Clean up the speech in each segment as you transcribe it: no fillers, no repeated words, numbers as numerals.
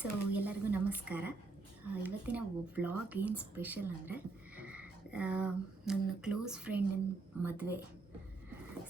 So ಎಲ್ಲರಿಗೂ ನಮಸ್ಕಾರ. ಇವತ್ತಿನ ವ್ಲಾಗ್ ಏನು ಸ್ಪೆಷಲ್ ಅಂದರೆ ನನ್ನ ಕ್ಲೋಸ್ ಫ್ರೆಂಡಿನ ಮದುವೆ.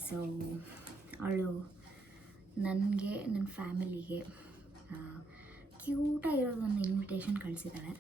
ಸೊ ಅವಳು ನನಗೆ ನನ್ನ ಫ್ಯಾಮಿಲಿಗೆ ಕ್ಯೂಟಾಗಿರೋದು ಒಂದು ಇನ್ವಿಟೇಷನ್ ಕಳಿಸಿದ್ದಾಳೆ.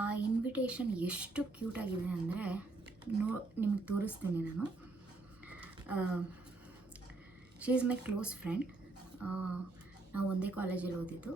ಆ ಇನ್ವಿಟೇಷನ್ ಎಷ್ಟು ಕ್ಯೂಟಾಗಿದೆ ಅಂದರೆ ನಿಮ್ಗೆ ತೋರಿಸ್ತೀನಿ ನಾನು. She is my close friend. ನಾವು ಒಂದೇ ಕಾಲೇಜಲ್ಲಿ ಓದಿದ್ದು.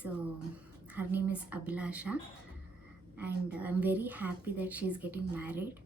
So her name is Abhilasha and I'm very happy that she is getting married.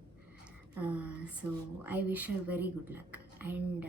So I wish her very good luck and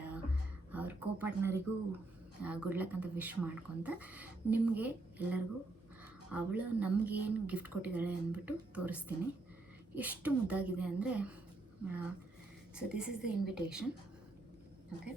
ಅವ್ರ ಕೋ-ಪಾರ್ಟ್ನರಿಗೂ ಗುಡ್ ಲಕ್ ಅಂತ ವಿಶ್ ಮಾಡ್ಕೊತ ನಿಮಗೆ ಎಲ್ಲರಿಗೂ ಅವಳು ನಮಗೇನು ಗಿಫ್ಟ್ ಕೊಟ್ಟಿದ್ದಾಳೆ ಅಂದ್ಬಿಟ್ಟು ತೋರಿಸ್ತೀನಿ. ಎಷ್ಟು ಮುದ್ದಾಗಿದೆ ಅಂದರೆ, so this is the invitation. Okay,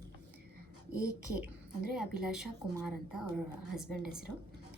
AK ಅಂದರೆ ಅಭಿಲಾಷಾ ಕುಮಾರ್ ಅಂತ ಅವರ ಹಸ್ಬೆಂಡ್ ಹೆಸರು,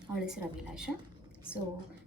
ಅವಳ ಹೆಸರು Abhilasha. So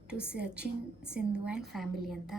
to Sachin Sindhu and family ಅಂತ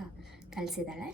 ಕಳಿಸಿದ್ದಾಳೆ.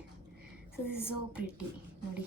So this is so pretty. ನೋಡಿ,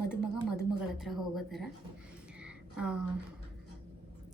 ಮದುಮಗಳ ಹತ್ರ ಹೋಗೋ ಥರ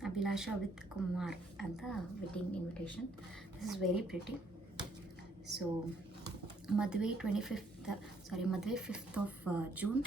ಅಭಿಲಾಷಾ ವಿತ್ ಕುಮಾರ್ ಅಂತ wedding invitation. This is very pretty. So ಮದುವೆ 5th ಆಫ್ ಜೂನ್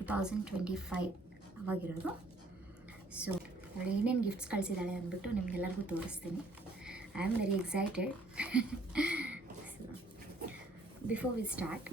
2025 ಅವಾಗಿರೋದು. ಸೊ ಅವಳು ಏನೇನು ಗಿಫ್ಟ್ಸ್ ಕಳಿಸಿದ್ದಾಳೆ ಅಂದ್ಬಿಟ್ಟು ನಿಮಗೆಲ್ಲರಿಗೂ ತೋರಿಸ್ತೀನಿ. I am very excited. So before we start,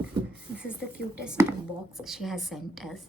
this is the cutest box she has sent us.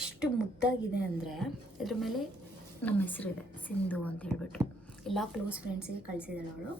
ಎಷ್ಟು ಮುದ್ದಾಗಿದೆ ಅಂದರೆ ಇದ್ರ ಮೇಲೆ ನಮ್ಮ ಹೆಸರಿದೆ, ಸಿಂಧು ಅಂತ ಹೇಳ್ಬಿಟ್ಟು. ಎಲ್ಲ ಕ್ಲೋಸ್ ಫ್ರೆಂಡ್ಸಿಗೆ ಕಳಿಸಿದ್ದಾಳೆ ಅವಳು.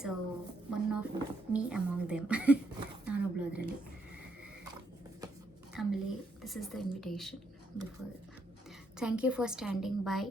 So one of me among them. ನಾನೊಬ್ಳು ಅದರಲ್ಲಿ. ಆಮೇಲೆ this is the invitation. Before, thank you for standing by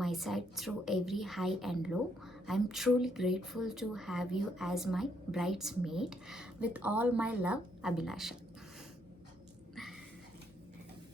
my side through every high and low. I am truly grateful to have you as my bridesmaid with all my love, Abhilasha.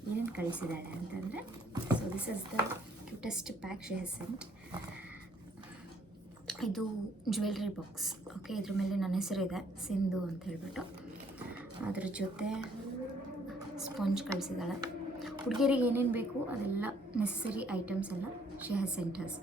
ಏನೇನು ಕಳಿಸಿದ್ದಾಳೆ ಅಂತಂದರೆ, so this is the cutest pack she has sent. ಇದು jewellery box. Okay, ಇದ್ರ ಮೇಲೆ ನನ್ನ ಹೆಸರಿದೆ, ಸಿಂಧು ಅಂತ ಹೇಳ್ಬಿಟ್ಟು. ಅದ್ರ ಜೊತೆ ಸ್ಪಾಂಜ್ ಕಳಿಸಿದ್ದಾಳೆ. ಹುಡುಗಿಯರಿಗೆ ಏನೇನು ಬೇಕು ಅದೆಲ್ಲ ನೆಸೆಸರಿ ಐಟಮ್ಸ್ ಎಲ್ಲ she has sent us.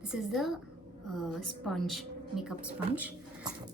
This is the sponge, makeup sponge.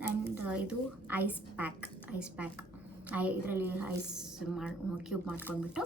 And ಇದು ಐಸ್ ಪ್ಯಾಕ್. ಇದರಲ್ಲಿ ಐಸ್ ಕ್ಯೂಬ್ ಮಾಡ್ಕೊಂಡ್ಬಿಟ್ಟು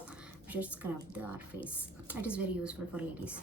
just scrub the our face. That is very useful for ladies.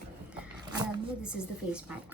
ಅದಾದಮೇಲೆ this is the face pack,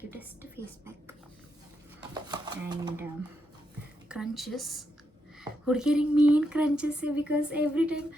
cutest face pack. And crunches. ಹುಡುಗಿಯರಿಗೆ main ಕ್ರಂಚಸ್ಸೇ, because every time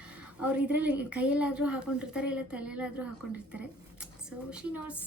ಅವ್ರು ಇದರಲ್ಲಿ ಕೈಯಲ್ಲಾದರೂ ಹಾಕ್ಕೊಂಡಿರ್ತಾರೆ, ಇಲ್ಲ ತಲೆಯಲ್ಲಾದರೂ ಹಾಕ್ಕೊಂಡಿರ್ತಾರೆ. So she knows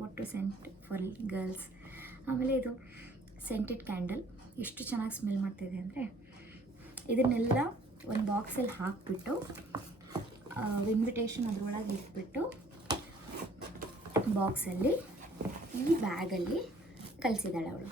what to sent for girls. ಆಮೇಲೆ ಇದು ಸೆಂಟೆಡ್ ಕ್ಯಾಂಡಲ್. ಎಷ್ಟು ಚೆನ್ನಾಗಿ ಸ್ಮೆಲ್ ಮಾಡ್ತಾಯಿದೆ ಅಂದರೆ, ಇದನ್ನೆಲ್ಲ ಒಂದು ಬಾಕ್ಸಲ್ಲಿ ಹಾಕಿಬಿಟ್ಟು ಇನ್ವಿಟೇಷನ್ ಅದರೊಳಗೆ ಇಟ್ಬಿಟ್ಟು ಬಾಕ್ಸಲ್ಲಿ ಈ ಬ್ಯಾಗಲ್ಲಿ ಕಳಿಸಿದ್ದಾಳೆ ಅವಳು.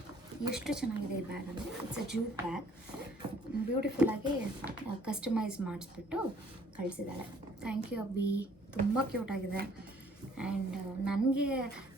ಎಷ್ಟು ಚೆನ್ನಾಗಿದೆ ಈ ಬ್ಯಾಗ್ ಅಂದರೆ, ಇಟ್ಸ್ ಅ ಜೂಟ್ ಬ್ಯಾಗ್. ಬ್ಯೂಟಿಫುಲ್ಲಾಗಿ ಕಸ್ಟಮೈಸ್ ಮಾಡಿಸ್ಬಿಟ್ಟು ಕಳಿಸಿದ್ದಾಳೆ. ಥ್ಯಾಂಕ್ ಯು ಅಬ್ಬಿ, ತುಂಬ ಕ್ಯೂಟಾಗಿದೆ. ಆ್ಯಂಡ್ ನನಗೆ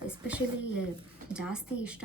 ಎಸ್ಪೆಷಲಿ ಜಾಸ್ತಿ ಇಷ್ಟ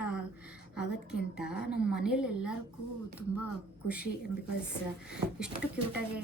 ಆಗೋದಕ್ಕಿಂತ ನಮ್ಮ ಮನೇಲಿ ಎಲ್ಲರಿಗೂ ತುಂಬ ಖುಷಿ. ಬಿಕಾಸ್ ಇಷ್ಟು ಕ್ಯೂಟಾಗಿ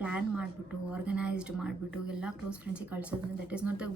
ಪ್ಲ್ಯಾನ್ ಮಾಡಿಬಿಟ್ಟು ಆರ್ಗನೈಸ್ಡ್ ಮಾಡಿಬಿಟ್ಟು ಎಲ್ಲ ಕ್ಲೋಸ್ ಫ್ರೆಂಡ್ಸಿಗೆ ಕಳಿಸೋದು, that is not the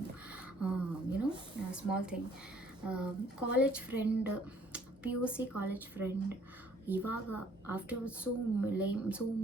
small thing. College friend, PUC college friend, ಇವಾಗ ಆಫ್ಟರ್ ಸೋ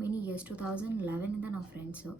ಮೆನಿ ಇಯರ್ಸ್, 2011ಇಂದ ನಾವು ಫ್ರೆಂಡ್ಸು.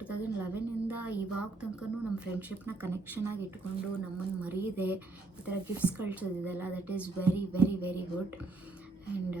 2011ಇಂದ ಇವಾಗ ತನಕನೂ ನಮ್ಮ ಫ್ರೆಂಡ್ಶಿಪ್ನ ಕನೆಕ್ಷನ್ ಆಗಿ ಇಟ್ಕೊಂಡು ನಮ್ಮನ್ನು ಮರೀದೆ ಈ ಥರ ಗಿಫ್ಟ್ಸ್ ಕಳಿಸೋದಿದೆಲ್ಲ, that is very very very good. And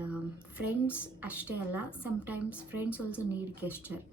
friends ಅಷ್ಟೇ ಅಲ್ಲ, sometimes friends also need gesture.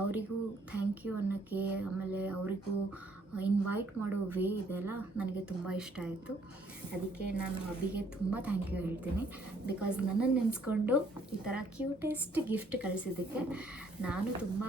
ಅವರಿಗೂ ಥ್ಯಾಂಕ್ ಯು ಅನ್ನೋಕ್ಕೆ, ಆಮೇಲೆ ಅವರಿಗೂ ಇನ್ವೈಟ್ ಮಾಡೋ ವೇ ಇದೆಲ್ಲ ನನಗೆ ತುಂಬ ಇಷ್ಟ ಆಯಿತು. ಅದಕ್ಕೆ ನಾನು ಅಭಿಗೆ ತುಂಬ ಥ್ಯಾಂಕ್ ಯು ಹೇಳ್ತೀನಿ. ಬಿಕಾಸ್ ನನ್ನನ್ನು ನೆನೆಸ್ಕೊಂಡು ಈ ಥರ ಕ್ಯೂಟೆಸ್ಟ್ ಗಿಫ್ಟ್ ಕಳಿಸಿದ್ದಕ್ಕೆ ನಾನು ತುಂಬ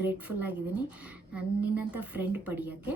ಗ್ರೇಟ್ಫುಲ್ಲಾಗಿದ್ದೀನಿ. ನಿನ್ನಂಥ ಫ್ರೆಂಡ್ ಪಡೆಯೋಕ್ಕೆ.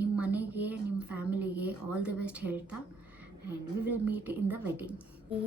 ನಿಮ್ಮ ಮನೆಗೆ, ನಿಮ್ಮ ಫ್ಯಾಮಿಲಿಗೆ ಆಲ್ ದಿ ಬೆಸ್ಟ್ ಹೇಳ್ತಾ, and we will meet in the wedding.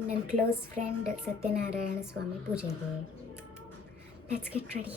ನನ್ನ ಕ್ಲೋಸ್ ಫ್ರೆಂಡ್ ಸತ್ಯನಾರಾಯಣ ಸ್ವಾಮಿ ಪೂಜೆಗೆ. Let's get ready.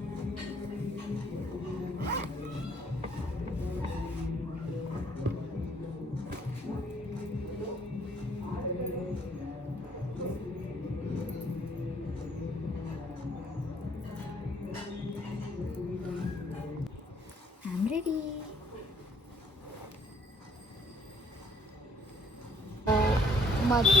ಮತ್ತು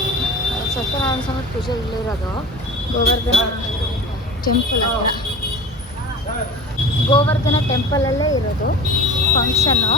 ಸತ್ಯನಾರಾಯಣ ಸ್ವಾಮಿ ಪೂಜೆ ಇಲ್ಲಿರೋದು ಗೋವರ್ಧನ ಟೆಂಪಲ್ ಹತ್ರ. ಗೋವರ್ಧನ ಟೆಂಪಲಲ್ಲೇ ಇರೋದು ಫಂಕ್ಷನ್ನು.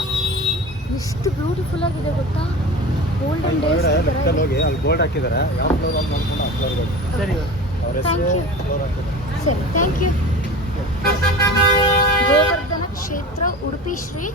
ಎಷ್ಟು ಬ್ಯೂಟಿಫುಲ್ ಆಗಿದೆ ಗೊತ್ತಾ, ಗೋಲ್ಡನ್ ಡೇಸ್. ಗೋಲ್ಡ್ ಹಾಕಿದ್ದಾರೆ. ಸರಿ, ಥ್ಯಾಂಕ್ ಯು. ಗೋವರ್ಧನ ಕ್ಷೇತ್ರ ಉಡುಪಿ ಶ್ರೀ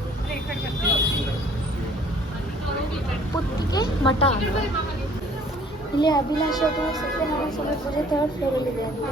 ಪುತ್ತಿಗೆ ಮಠ ಅಂತ. ಇಲ್ಲಿ ಅಭಿಲಾಷದು ಸತ್ಯನಾರಾಯಣ ಸ್ವಾಮಿ ಪೂಜೆ 3rd ಫ್ಲೋರಲ್ಲಿದೆ ಅಂತ.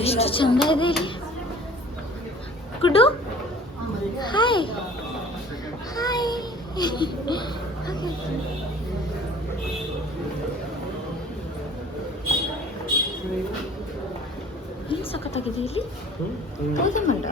ಎಷ್ಟು ಚಂದ ಇದೆ ಇಲ್ಲಿ. Guddu, hi hi. ಏನು ಸಖತ್ತಾಗಿದೆ ಇಲ್ಲಿ. Godhi Manda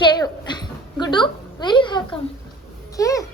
cave. Guddu, very you have come cave.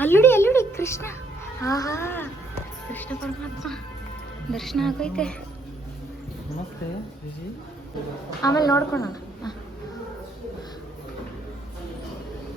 ಅಲ್ಲುಡಿ ಕೃಷ್ಣ. ಆಹಾ, ಕೃಷ್ಣ ಪರಮಾತ್ಮ ದರ್ಶನ ಆಗೋಯ್ತೆ. ಆಮೇಲೆ ನೋಡ್ಕೊಳ್ಳೋಣ.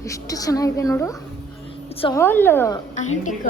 ಎಷ್ಟು ಚೆನ್ನಾಗಿದೆ ನೋಡು. It's all antique.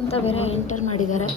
ಅಂತ ಬೇರೆ ಎಂಟರ್ ಮಾಡಿದ್ದಾರೆ.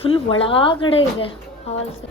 ಫುಲ್ ಒಳಗಡೆ ಇದೆ ಹಾಲ್ಸ್.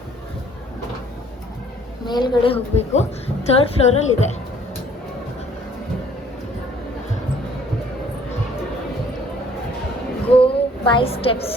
ಮೇಲ್ಗಡೆ ಹೋಗಬೇಕು, 3rd ಫ್ಲೋರಲ್ಲಿದೆ. Go by steps,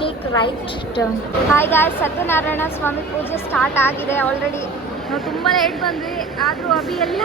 take right turn. Hi guys, Satyanarayana Swamy ಪೂಜೆ ಸ್ಟಾರ್ಟ್ ಆಗಿದೆ ಆಲ್ರೆಡಿ. ನಾವು ತುಂಬ ಲೇಟ್ ಬಂದ್ವಿ, ಆದರೂ ಅಭಿ ಎಲ್ಲ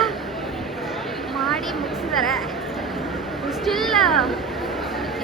ಮಾಡಿ ಮುಗಿಸಿದ್ದಾರೆ. ಸ್ಟಿಲ್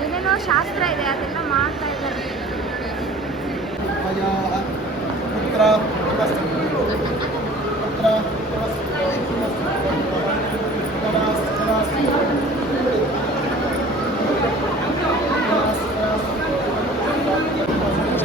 ಏನೇನೋ ಶಾಸ್ತ್ರ ಇದೆ, ಅದೆಲ್ಲ ಮಾಡ್ತಾ ಇದ್ದಾರೆ.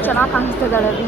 ಚೆನ್ನಾಗಿ ಕಾಣಿಸ್ತಿದ್ದಾಳೆ ಅಲ್ಲಿ.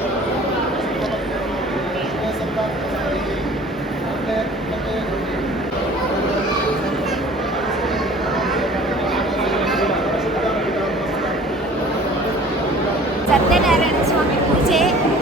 ಸತ್ಯನಾರಾಯಣ ಸ್ವಾಮಿ ಪೂಜೆ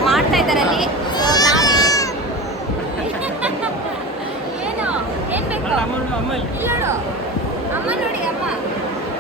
ಮಾಡ್ತಾ ಇದ್ದಾರೆ ಅಲ್ಲಿ. ಏನು ಏನು ಬೇಕು? ಇಲ್ಲೋಡು ಅಮ್ಮ, ನೋಡಿ ಅಮ್ಮ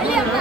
ಅಲ್ಲಿ, ಅಮ್ಮ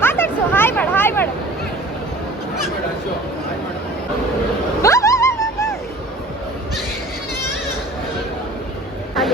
ಮಾತಾಡ್ಸು. ಹಾಯ್ ಮಾಡು, ಹಾಯ್ ಮಾಡು.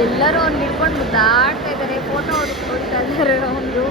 ಎಲ್ಲರೂ ಅವ್ನು ಹಿಡ್ಕೊಂಡು ಮುದ್ದಾಡ್ತಾ ಇದ್ದಾರೆ, ಫೋಟೋ ಹೊಡ್ಕೊಳ್ತಾ ಇದ್ದಾರೆ. ಒಂದು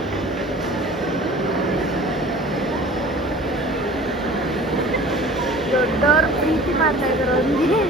ದೊಡ್ಡವ್ರು ಪ್ರೀತಿ ಮಾಡ್ತಾ ಇದ್ದಾರೆ ಅವನಿಗೆ.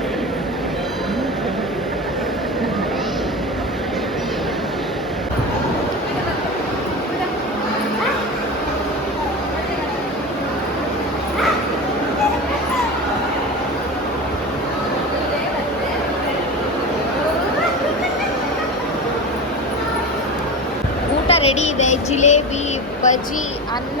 ರೆಡಿ ಇದೆ. ಜಿಲೇಬಿ, ಬಜ್ಜಿ, ಅನ್ನ,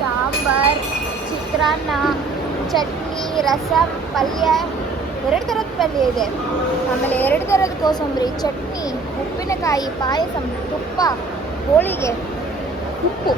ಸಾಂಬಾರ್, ಚಿತ್ರಾನ್ನ, ಚಟ್ನಿ, ರಸಂ, ಪಲ್ಯ, 2 ಥರದ ಪಲ್ಯ ಇದೆ. ಆಮೇಲೆ 2 ಥರದ ಕೋಸಂಬರಿ, ಚಟ್ನಿ, ಉಪ್ಪಿನಕಾಯಿ, ಪಾಯಸ, ತುಪ್ಪ, ಹೋಳಿಗೆ, ಉಪ್ಪು.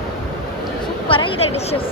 ಸೂಪರಾಗಿದೆ ಡಿಶಸ್.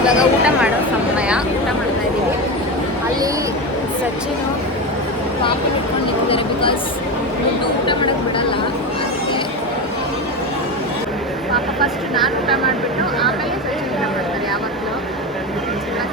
ಇವಾಗ ಊಟ ಮಾಡೋ ಸಮಯ. ಊಟ ಮಾಡ್ತಾ ಇದ್ದೀವಿ. ಅಲ್ಲಿ ಸಚಿನು ಪಾಪ ಇಟ್ಕೊಂಡು ನಿಂತಿದ್ದಾರೆ, ಬಿಕಾಸ್ ಊಟ ಮಾಡೋಕ್ಕೆ ಬಿಡಲ್ಲ. ಅದಕ್ಕೆ ಪಾಪ ಫಸ್ಟ್ ನಾನು ಊಟ ಮಾಡಿಬಿಟ್ಟು ಆಮೇಲೆ ಸಚಿನ್ ಊಟ ಮಾಡ್ತಾರೆ ಯಾವತ್ತೂ.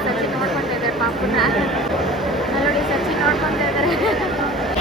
ಸಚಿನ್ ನೋಡ್ಕೊತಾ ಇದ್ದಾರೆ ಪಾಪನ. ನೋಡಿ ಸಚಿನ್ ನೋಡ್ಕೊತಾ ಇದ್ದಾರೆ.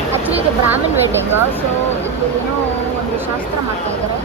ಆ್ಯಕ್ಚುಲಿ ಇದು ಬ್ರಾಹ್ಮಣ್ ವೆಡ್ಡಿಂಗು. ಸೊ ಇಲ್ಲೇನೋ ಒಂದು ಶಾಸ್ತ್ರ ಮಾಡ್ತಾ ಇದ್ದಾರೆ.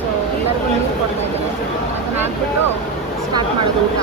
ಸೊ ಎಲ್ಲರಿಗೂ ನೀರು ಕೊಡ್ತಾ ಇದ್ದಾರೆ. ಅದನ್ನ ಹಾಕ್ಬಿಟ್ಟು ಸ್ಟಾರ್ಟ್ ಮಾಡೋದು ಊಟ.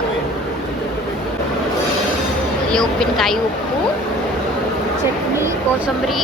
ಇಲ್ಲಿ ಉಪ್ಪಿನಕಾಯಿ, ಉಪ್ಪು, ಚಟ್ನಿ, ಕೋಸಂಬರಿ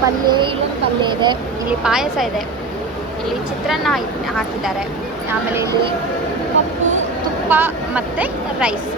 ಪಲ್ಯ, ಇಲ್ಲೊಂದು ಪಲ್ಯ ಇದೆ. ಇಲ್ಲಿ ಪಾಯಸ ಇದೆ. ಇಲ್ಲಿ ಚಿತ್ರಾನ್ನ ಹಾಕಿದ್ದಾರೆ. ಆಮೇಲೆ ಇಲ್ಲಿ ಪಪ್ಪು, ತುಪ್ಪ ಮತ್ತು ರೈಸ್.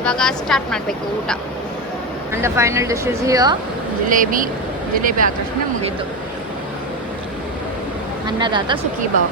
ಇವಾಗ ಸ್ಟಾರ್ಟ್ ಮಾಡಬೇಕು ಊಟ. And the final dish is here jalebi. Jalebi ಆದ ತಕ್ಷಣ ಮುಗೀತು. ಅನ್ನದಾತ ಸುಖೀಭಾವ.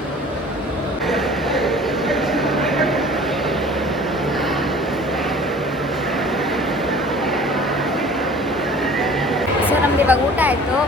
ಸೊ ನಮ್ದು ಇವಾಗ ಊಟ ಆಯಿತು.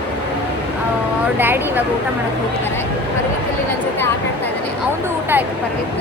ಅವ್ರ ಡ್ಯಾಡಿ ಇವಾಗ ಊಟ ಮಾಡೋಕ್ಕೆ ಹೋಗಿದ್ದಾರೆ. ಪರ್ವಿಕಲ್ಲಿ ನನ್ನ ಜೊತೆ ಆಟ ಆಡ್ತಾ ಇದ್ದಾನೆ. ಅವನದು ಊಟ ಆಯಿತು. ಪರ್ವಿಕ್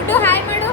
ಊಟ ಹಾಯ್ ಮಾಡು.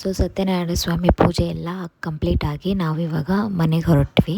ಸೊ ಸತ್ಯನಾರಾಯಣ ಸ್ವಾಮಿ ಪೂಜೆ ಎಲ್ಲ ಕಂಪ್ಲೀಟ್ ಆಗಿ ನಾವಿವಾಗ ಮನೆಗೆ ಹೊರಟ್ವಿ.